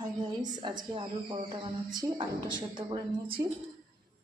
Hi guys, আজকে আলুর পরোটা বানাচ্ছি। আলুটা সেদ্ধ করে নিয়েছি।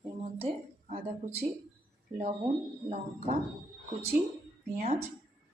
এর মধ্যে আদা কুচি, লবণ, লঙ্কা কুচি, পেঁয়াজ,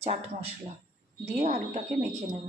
চাট মশলা দিয়ে আলুটাকে মেখে নেব।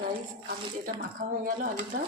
গাইস, এটা মাখা হয়ে গেল। আলুটা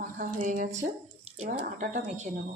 মাখা হয়ে গেছে। এবার আটাটা মেখে নেব।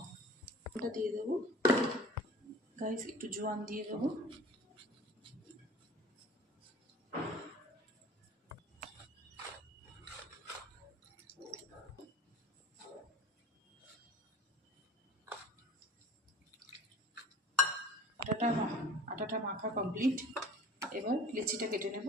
এটা দিয়ে দেবো। গাইস, একটু জোয়ান দিয়ে দেবো। আটাটা মাখা কমপ্লিট। এবার লেচিটা কেটে নেব।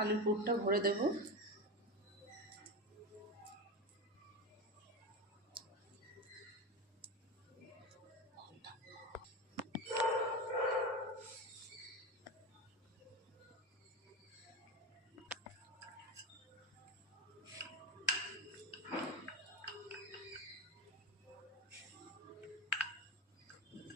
আলুর পুরটা ভরে দেব।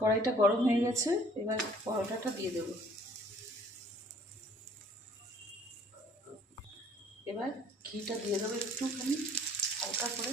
কড়াইটা গরম হয়ে গেছে। এবার পরোটাটা দিয়ে দেব। এবার ঘিটা দিয়ে দেবো একটুখানি হালকা করে।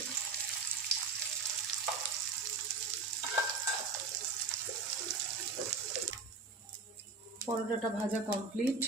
পরোটাটা ভাজা কমপ্লিট।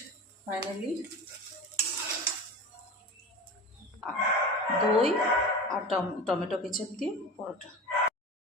ফাইনালি দই আর টমেটো কেচাপ দিয়ে পরোটা।